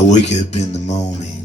I wake up in the morning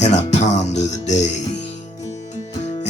and I ponder the day,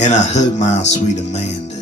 and I hug my sweet Amanda.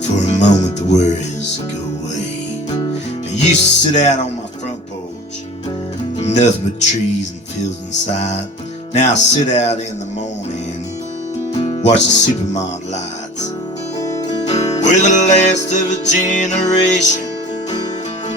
For a moment the worries go away. I used to sit out on my front porch, nothing but trees and fields in sight. Now I sit out in the morning, watch the supermarket lights. We're the last of a generation,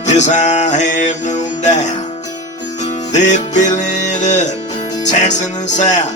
this I have no doubt. They're building it up, taxing us out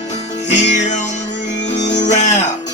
here on the rural route.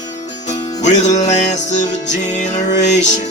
We're the last of a generation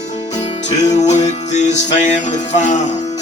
to work this family farm.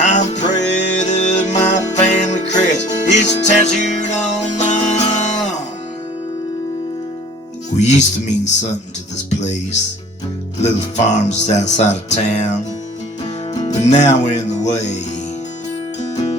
I'm proud of my family crest, it's tattooed on my arm. We used to mean something to this place, little farm just outside of town. But now we're in the way,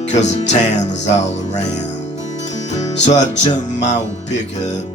'cause the town is all around. So I jump in my old pickup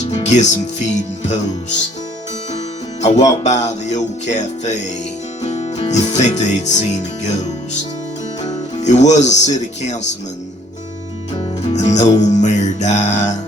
to get some feed and post. I walk by the old cafe, you'd think they'd seen a ghost. It was a city councilman, an old mayor died.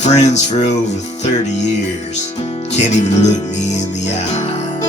Friends for over 30 years, can't even look me in the eye.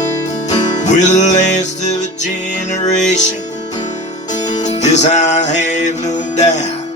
We're the last of a generation, this I have no doubt.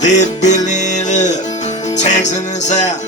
They're building up, taxing us out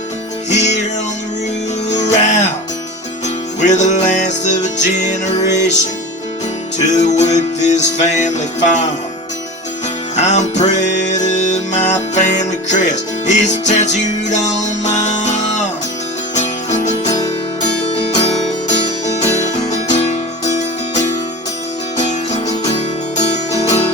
here on the rural route. We're the last of a generation to work this family farm. I'm proud of my family crest, it's tattooed on my arm.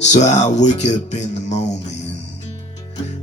So I wake up in the morning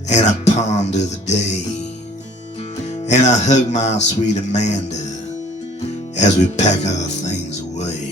and I ponder the day, and I hug my sweet Amanda as we pack our things away.